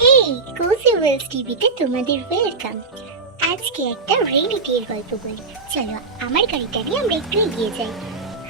হেই, cosy Wales টিভিতে তোমাদের welcome. আজকে একটা রেইনি ডের গল্প বলি। চলো আমার গাড়িটা নিয়ে আমরা একটু এগিয়ে যাই।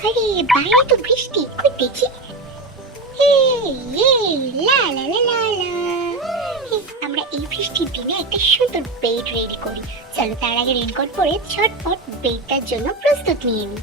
আরে বাইরে তো বৃষ্টি, কই দেখি। হে ইয়ে লা লা লা লা লা। হে, আমরা এই বৃষ্টির দিনে একটা সুন্দর বেড রেডি করি। চলো তার আগে রেইনকোট পরে ঝটপট বেডটার জন্য প্রস্তুত নিয়ে নিই।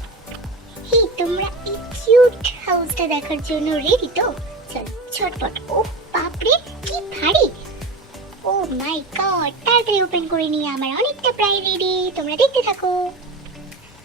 হে, তোমরা এই কিউট হাউসটা দেখার জন্য রেডি তো? চল ঝটপট। ও বাপরে, কি ভারী! ও মাই গড, তাড়াতাড়ি ওপেন করে নিয়ে আমার অনেকটা প্রায় রেডি, তোমরা দেখতে থাকো।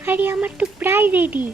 আরে আমার তো প্রায় রেডি।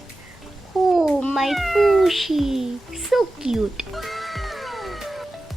ও মাই পুশি, সো কিউট।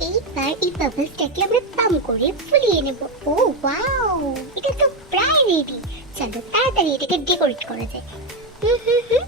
এইবার এই বাবলসটাকে আমরা পাম্প করে ফুলিয়ে নেব। ও ওয়াও, এটা তো প্রায় রেডি। চলো তাড়াতাড়ি এটাকে ডেকোরেট করা যায়। হুম।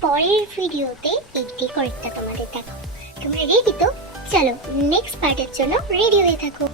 পরের ভিডিওতে এই ডেকোরেটটা তোমাদের দেখাবো। তোমরা রেডি তো? চলো নেক্সট পার্টের জন্য রেডি হয়ে থাকো।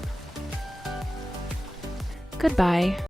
Goodbye.